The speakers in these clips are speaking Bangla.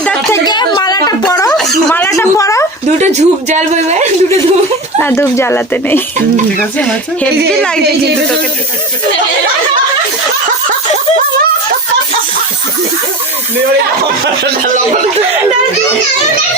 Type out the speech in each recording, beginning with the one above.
এদার থেকে মালাটা পরো, মালাটা পরো। দুটো ঝুপ জ্বালবে, দুটো ঝুপ। না ধূপ জ্বালাতে নেই। ঠিক আছে আচ্ছা হেভি লাগছে কিন্তু তোকে।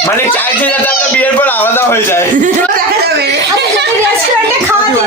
মানে চাইছে যাতে আমরা বিয়ের পর আলাদা হয়ে যায়। দেখা যাবে রেস্টুরেন্টে খাওয়াতে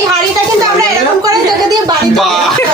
এই হাড়িটা কিন্তু আমরা এরকম করে তোকে দিয়ে বাড়িতে।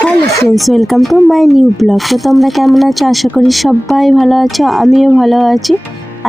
Hello friends, welcome to my new blog. তো তোমরা কেমন আছো? আশা করি সবাই ভালো আছো, আমিও ভালো আছি।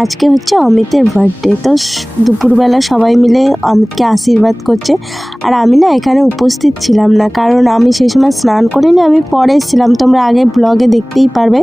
আজকে হচ্ছে অমিতের বার্থডে। তো দুপুরবেলা সবাই মিলে অমিতকে আশীর্বাদ করছে। আর আমি না এখানে উপস্থিত ছিলাম না, কারণ আমি সেই সময় স্নান করিনি, আমি পরে এসেছিলাম, তোমরা আগে ব্লগে দেখতেই পারবে।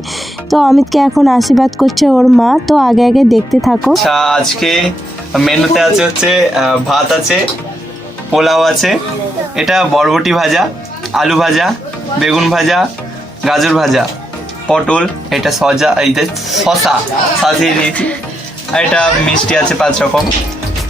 তো অমিতকে এখন আশীর্বাদ করছে ওর মা, তো আগে আগে দেখতে থাকো। আচ্ছা, আজকে মেনুতে আছে হচ্ছে ভাত আছে, পোলাও আছে, এটা বরবটি ভাজা, আলু ভাজা, বেগুন ভাজা, গাজর ভাজা, পটল, এটা সজা, এইটা শশা সাজিয়ে দিয়েছি, আর এটা মিষ্টি আছে 5 রকম,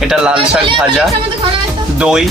এটা লাল শাক ভাজা, দই,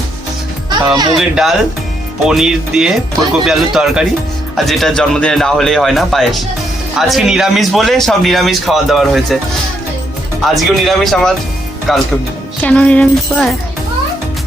মুগের ডাল, পনির দিয়ে ফুলকপি আলুর তরকারি, আর যেটা জন্মদিনে না হলেই হয় না, পায়েস। আজকে নিরামিষ বলে সব নিরামিষ খাবার দাবার হয়েছে। আজকেও নিরামিষ, আমার কালকেও নিরামিষ। কেন নিরামিষ হয়?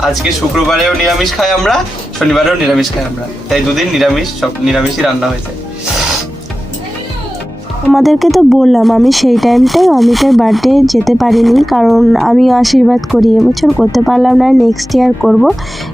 আজকে শুক্রবারেও নিরামিষ খাই আমরা, শনিবারেও নিরামিষ খাই আমরা, তাই দুদিন নিরামিষ, সব নিরামিষই রান্না হয়েছে। তোমাদেরকে তো বললাম আমি সেই টাইমটাই অমিতের বার্থডে যেতে পারিনি, কারণ আমি আশীর্বাদ করি, এবছর করতে পারলাম না, নেক্সট ইয়ার করব।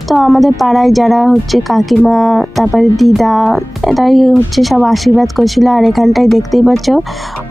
তো আমাদের পাড়ায় যারা হচ্ছে কাকিমা, তারপরে দিদা, এটাই হচ্ছে সব আশীর্বাদ করছিল। আর এখানটায় দেখতেই পাচ্ছ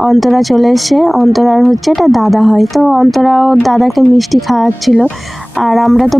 অন্তরা চলে এসছে, অন্তরার হচ্ছে এটা দাদা হয়। তো অন্তরা ওর দাদাকে মিষ্টি খাওয়াচ্ছিল। আর আমরা তো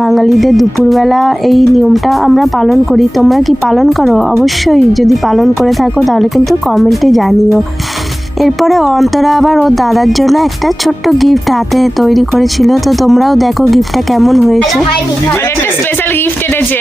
বাঙালিদের দুপুরবেলা এই নিয়মটা আমরা পালন করি। তোমরা কি পালন করো? অবশ্যই যদি পালন করে থাকো তাহলে কিন্তু কমেন্টে জানিও। এরপরে অন্তরা আবার ওর দাদার জন্য একটা ছোট্ট গিফট হাতে তৈরি করেছিল, তো তোমরাও দেখো গিফটটা কেমন হয়েছে। একটা স্পেশাল গিফট এনেছে,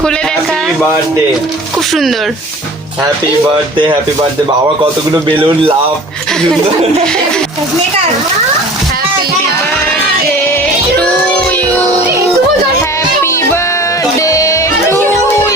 খুলে দেখা। হ্যাপি বার্থডে, খুব সুন্দর। Happy birthday, happy birthday. বাবা কতগুলো balloon, love, Happy birthday to you. Happy birthday to you.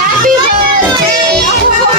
Happy birthday. Happy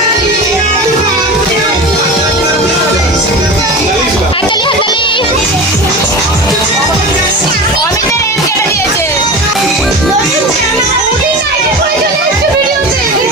অমিতের এম কেটে দিয়েছে।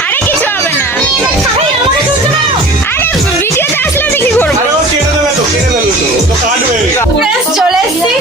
আরে কিছু হবে না। আরে ভিডিওতে আসলে আমি কি করবো? চলে এসেছি।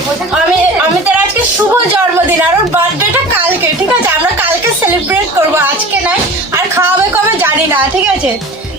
অমিতের আজকে শুভ জন্মদিন, আর ওর বার্থডেটা কালকে, ঠিক আছে? আমরা কালকে সেলিব্রেট করবো, আজকে নয়। আর খাওয়াবে কবে জানি না, ঠিক আছে?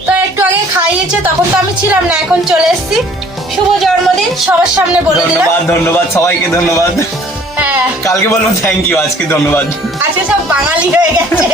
তো একটু আগে খাইয়েছে, তখন তো আমি ছিলাম না, এখন চলে এসেছি। শুভ জন্মদিন সবার সামনে বলে দিলাম। ধন্যবাদ, ধন্যবাদ সবাইকে, ধন্যবাদ। হ্যাঁ, কালকে বলবো থ্যাংক ইউ, আজকে ধন্যবাদ। আজকে সব বাঙালি হয়ে গেছে।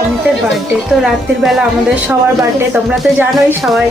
অমিতের বার্থডে তো রাত্রির বেলা আমাদের সবার বার্থডে, তোমরা তো জানোই, সবাই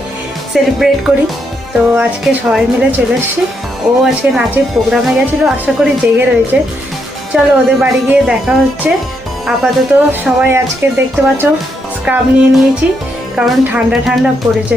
সেলিব্রেট করি। তো আজকে সবাই মিলে চলে এসেছি। ও আজকে নাচের প্রোগ্রামে গেছিলো, আশা করি জেগে রয়েছে। চলো ওদের বাড়ি গিয়ে দেখা হচ্ছে। আপাতত সবাই আজকে দেখতে পাচ্ছ স্কার্ফ নিয়ে নিয়েছি, কারণ ঠান্ডা ঠান্ডা পড়েছে।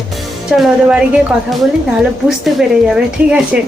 চলো ওদের বাড়ি গিয়ে কথা বলি, নাহলে বুঝতে পেরে যাবে, ঠিক আছে?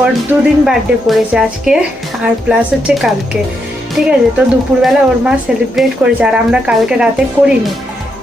ওর 2 দিন বার্থডে পড়েছে আজকে, আর প্লাস হচ্ছে কালকে, ঠিক আছে? তো দুপুরবেলা ওর মা সেলিব্রেট করেছে, আর আমরা কালকে রাতে করিনি,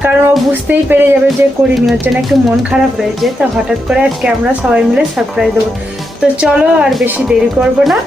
কারণ ও বুঝতেই পেরে যাবে যে করিনি, ওর জন্য একটু মন খারাপ রয়েছে। তো হঠাৎ করে আজকে আমরা সবাই মিলে সারপ্রাইজ দেবো। তো চলো আর বেশি দেরি করব না,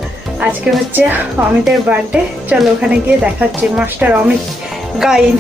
আজকে হচ্ছে অমিতের বার্থডে। চলো ওখানে গিয়ে দেখাচ্ছি মাস্টার অমিত গাইন।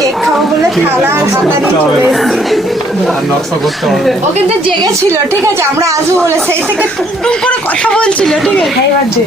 কেক খাবো বলে থালা আর হাতা নিয়ে চলে এসেছি। ও কিন্তু জেগেছিল, ঠিক আছে? আমরা আসবো বলে সেই থেকে টুকটুক করে কথা বলছিল, ঠিক আছে? হ্যাঁ বার্থডে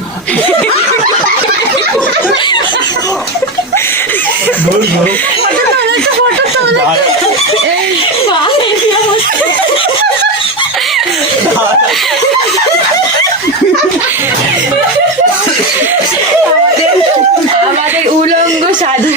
আমাদের উলঙ্গ সাধু।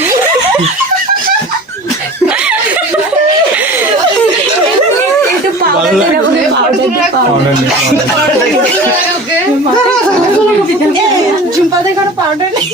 ঝুম্পাতে কোনো পাউডার নেই।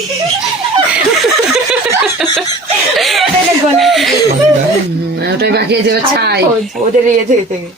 তাকিয়ে দেবে ছাই ওদের ইয়ে থেকে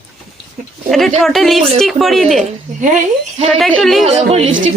এটা ঠোঁটে লিপস্টিক পরিয়ে দে ঠোঁটে একটু লিপস্টিক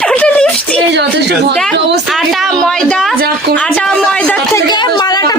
ঠোঁটে লিপস্টিক এই যথেষ্ট দেখ, ভদ্র অবস্থা আটা ময়দা থেকে মালাটা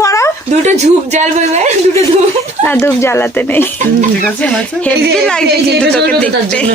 পরো দুটো ঝুপ জ্বালবে দুটো ঝুপ না ধূপ জ্বালাতে নেই ঠিক আছে হয়েছে? হেভি লাগছে কিন্তু তোকে তার দেখতে জন্য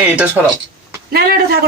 এই এটা সরাও না না ওটা থাকো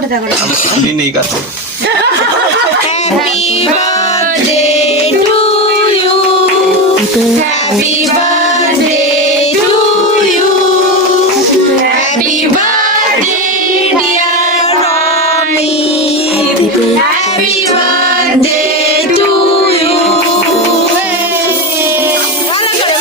আমি নেই কাছে Happy birthday to you. Happy birthday to you. Happy birthday, dear Romy. Happy birthday to you.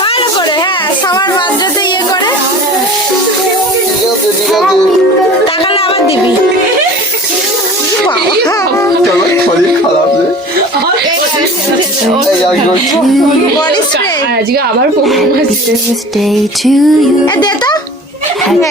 ভালো করে হ্যাঁ সবার বার্থডেতে ইয়ে করে তাকালে আবার দিবি শরীর খারাপ রে এই আর করছি বডি স্প্রে আজকে আবার প্রোগ্রাম আছে দে তো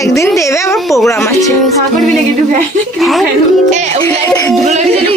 একদিন দেবে আমার প্রোগ্রাম আছে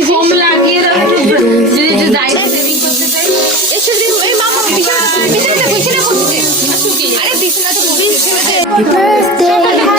কম লাগিয়ে দাও যদি যে জায়গা সেভিং করতে চাই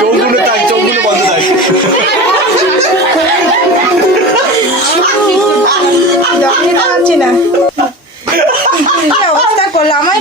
চোখগুলো তাই চোখগুলো বন্ধ থাক জমিতে পাচ্ছি না কি অবস্থা করলো আমার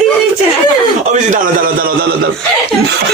পেয়েছে অভিজিৎ দাঁড়াও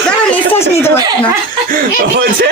দাঁড়া নিঃশ্বাস নিতে পারছি না হচ্ছে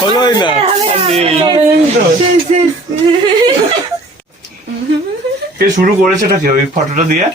হলোই না কে শুরু করেছেটা কি ওই ফটোটা দিয়ে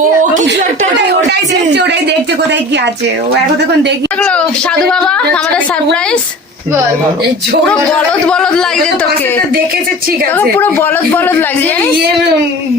ও কিছু একটা ওটাই দেখছে কোথায় কি আছে ও এখন দেখুন দেখি সাধু বাবা আমাদের সারপ্রাইজ পুরো বলদ লাগছে তোকে দেখেছে ঠিক তোকে আছে পুরো বলদ লাগছে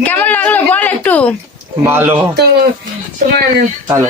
কেমন লাগলো বল একটু ভালো তো তোমার ভালো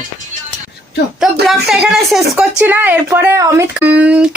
তো ব্লগটা এখানে শেষ করছি না এরপরে অমিত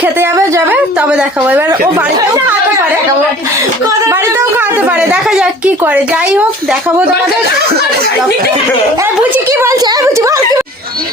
খেতে যাবে তবে দেখাবো এবার ও বাড়িতেও খাওয়াতে পারে দেখা যাক কি করে যাই হোক দেখাবো তোমাদের বুঝি কি বলছে বুঝি বল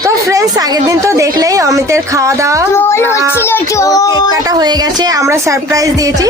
তো ফ্রেন্ডস আগের দিন তো দেখলেই অমিতের খাওয়া দাওয়া কেক কাটা হয়ে গেছে আমরা সারপ্রাইজ দিয়েছি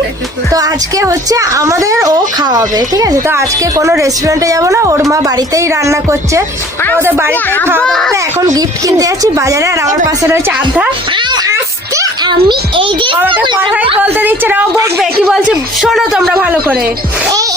তো আজকে হচ্ছে আমাদের ও খাওয়াবে ঠিক আছে তো আজকে কোনো রেস্টুরেন্টে যাবো না ওর মা বাড়িতেই রান্না করছে তো ওদের বাড়িতেই খাওয়া দাওয়া হবে। এখন গিফট কিনতে যাচ্ছি বাজারে আর আমার পাশে রয়েছে আধ্যা আমি এই যে আমাকে কথাই বলতে দিচ্ছে না ও বকবে কি বলছে শোনো তোমরা ভালো করে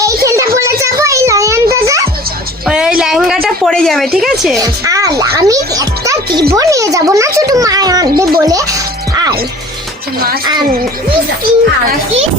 এইখানটা বলে যাবো এই লায়নটাকে এই লেহেঙ্গাটা পরে যাবে ঠিক আছে আর আমি একটা দিব নিয়ে যাব না শুধু মা আনবে বলে আর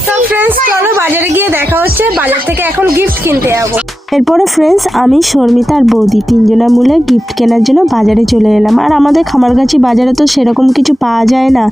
তো ফ্রেন্ডস চলো বাজারে গিয়ে দেখা হচ্ছে বাজার থেকে এখন গিফট কিনতে যাবো এরপরে ফ্রেন্ডস আমি শর্মিতা আর বৌদি তিনজনা মিলে গিফট কেনার জন্য বাজারে চলে এলাম আর আমাদের খামারগাছি বাজারে তো সেরকম কিছু পাওয়া যায় না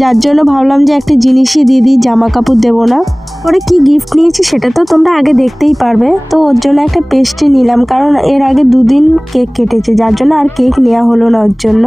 যার জন্য ভাবলাম যে একটা জিনিসই দিয়ে দিই জামা কাপড় দেবো না পরে কি গিফট নিয়েছি সেটা তো তোমরা আগে দেখতেই পারবে তো ওর জন্য একটা পেস্ট্রি নিলাম কারণ এর আগে 2 দিন কেক কেটেছে যার জন্য আর কেক নেওয়া হলো না ওর জন্য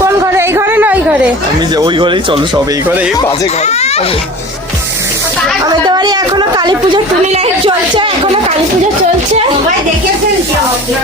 কোন ঘরে এই ঘরে না ওই ঘরে আমি যে ওই ঘরেই চলো সব এই ঘরে এই পাশে ঘর আমাদের বাড়ি এখনো কালী পুজোর টুনি লাইট চলছে এখনো কালী পুজো চলছে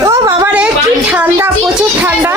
ও বাবা রে কি ঠান্ডা প্রচুর ঠান্ডা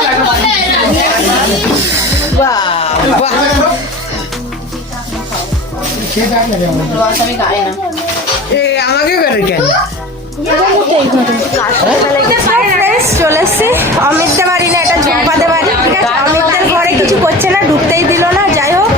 আমাকে করে কেন চলে এসছি অমিতদের বাড়ি না এটা ঝুম্পাদের বাড়ি ঠিক আছে অমিতদের ঘরে কিছু করছে না ঢুকতেই দিল না যাই হোক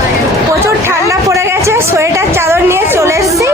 প্রচুর ঠান্ডা পড়ে গেছে সোয়েটার চাদর নিয়ে চলে এসছি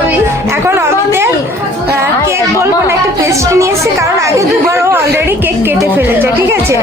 এখন অমিতের কেক বলবো না একটা পেস্ট্রি নিয়ে এসছি কারণ আগে 2বার ও অলরেডি কেক কেটে ফেলেছে ঠিক আছে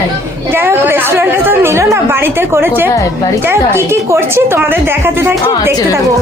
যাই হোক রেস্টুরেন্টে তো নিল না বাড়িতে করেছে যাই হোক কি করছি তোমাদের দেখাতে থাকি দেখতে থাকো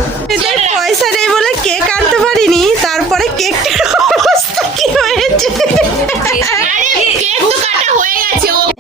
পয়সা নেই বলে কেক আনতে পারিনি তারপরে কেকটার অবস্থা কি হয়েছে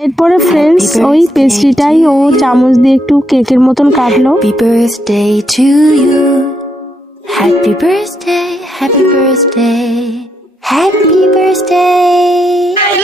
এরপরে ফ্রেন্ডস ওই পেস্ট্রিটাই ও চামচ দিয়ে একটু কেকের মতন কাটলো Happy birthday to you. Happy birthday, happy birthday, happy birthday.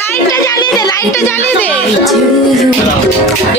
লাইটটা জ্বালিয়ে দে, লাইটটা জ্বালিয়ে দে।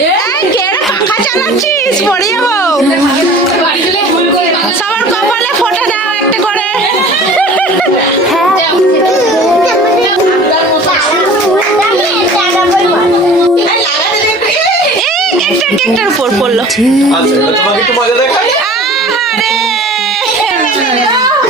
এই, কে রে, পাখা চালাচ্ছিস? পড়ে যাবো। সবার কপালে ফোঁটা দাও একটা করে। এই, কেকটার উপর পড়লো। আচ্ছা তোমাকে একটু মজা দেখাই। আহারে!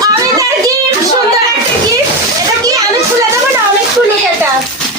অমিতার gift, সুন্দর একটা gift। এটা কি? আমি খুলে দেবো না? অনেক খুলুক এটা।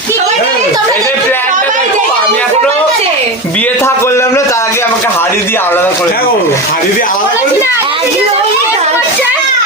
কি এটা? তোমরা এই যে দেখতে প্ল্যানটা সবাই দেখো, দেখে আমি বুঝতে এখনো পারছে। বিয়ে থা করলাম না, তার আগে আমাকে হাড়ি দিয়ে আলাদা করে হ্যাঁ দিও। গো, হাড়ি দিয়ে আলাদা করে বলেছি না,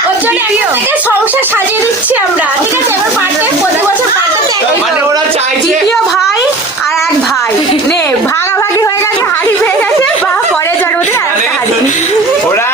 ওর জন্য এখন থেকে সংসার সাজিয়ে দিচ্ছি আমরা। ঠিক আছে? এবার birthday, প্রতি বছর birthday তে একই মানে করবো। ওরা চাইছে দ্বিতীয় ভাই আর এক ভাই নে ভাগাভাগি হয়ে গেছে, হাড়ি পেয়ে গেছে, বা পরে জন্মদিন আর একটা হাড়ি। ওরা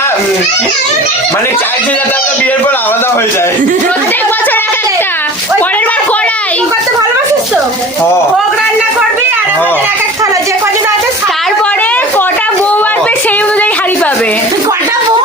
মানে চাইছে যাতে আমরা বিয়ের পর আলাদা হয়ে যায়। প্রত্যেক বছর এক একটা, পরের বার কড়াই। তুই করতে ভালোবাসিস তো? হ্যাঁ। ভোগ রান্না করবি আর আমাদের এক এক থালা যে কদিন আছে তারপরে কটা বউ আসবে সেই অনুযায়ী হাড়ি পাবে। কটা বউ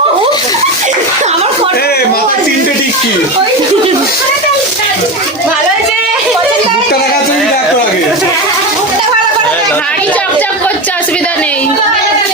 আমার কটা এ মাথায় তিনটে টিক্কি ভালো হয়েছে পছন্দ মুখটা হয়েছে? দেখা তুমি দেখো আগে মুখটা ভালো করে দেখ। হাড়ি চকচক করছে, অসুবিধা নেই।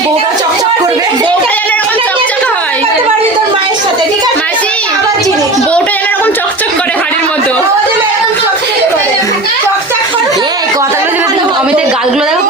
বউটা চকচক করবে। বউটা যেন এরকম চকচক হয়। করতে পারবি তোর মায়ের সাথে, ঠিক আছে? মাসি, আবার জিনিস বউটা যেন এরকম চকচক করে হাড়ির মতো। ও যেন এরকম চকচক করে। চকচক করে। অমিতের গালগুলো দেখো।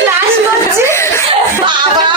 Flash করছে। বাবা,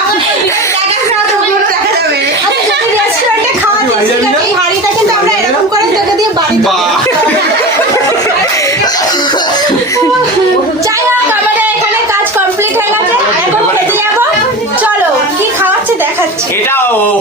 দেখাস না, তোগুলো দেখা যাবে। আচ্ছা, যদি restaurant এ খাওয়া দিস, ঠিক আছে? এই হাঁড়িটা কিন্তু আমরা এরকম করে তোকে দিয়ে বাড়িতে বাহ। যাই হোক, আমাদের এখানে কাজ কমপ্লিট হয়ে গেছে। এখন খেতে যাবো। চলো, কি খাওয়াচ্ছে দেখাচ্ছি। এটা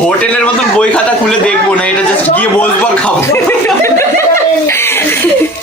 হোটেলের মতন বই খাতা খুলে দেখবো না, এটা জাস্ট গিয়ে বসবো আর খাবো।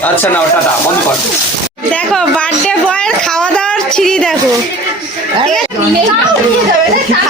আচ্ছা নাও, টাটা, বন্ধ কর। দেখো বার্থডে বয়ের খাওয়া দাওয়ার ছিঁড়ি দেখো।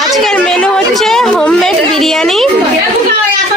আজকের মেনু হচ্ছে হোমমেড বিরিয়ানি।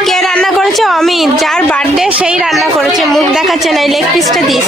কে রান্না করেছে? অমিত। যার বার্থডে সেই রান্না করেছে, মুখ দেখাচ্ছে না, লেগ পিসটা দিস।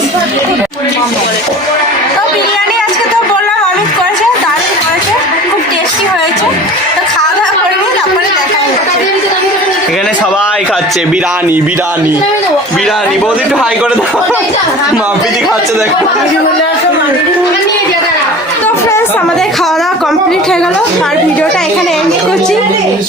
তো বিরিয়ানি আজকে তো বললাম অমিত করেছে, দারুণ করেছে, খুব টেস্টি হয়েছে। তো খাওয়া দাওয়া করে নিই, তারপরে দেখা হচ্ছে। এখানে সবাই খাচ্ছে বিরিয়ানি বিরিয়ানি বিরিয়ানি। বৌদি একটু হাই করে দাও। মাম্পিদি খাচ্ছে দেখো। তো ফ্রেন্ডস, আমাদের খাওয়া দাওয়া কমপ্লিট হয়ে গেল আর ভিডিওটা এখানে এন্ড করছি।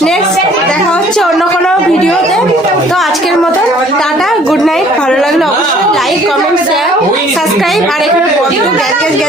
নেক্সট দেখা হচ্ছে অন্য কোনো ভিডিওতে। তো আজকের মতো টাটা, গুড নাইট। ভালো লাগলে অবশ্যই লাইক, কমেন্ট, শেয়ার, সাবস্ক্রাইব। আর এখানে বন্ধু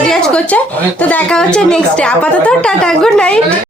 গ্যাজ করছে। তো দেখা হচ্ছে নেক্সট ডে। আপাতত টাটা, গুড নাইট।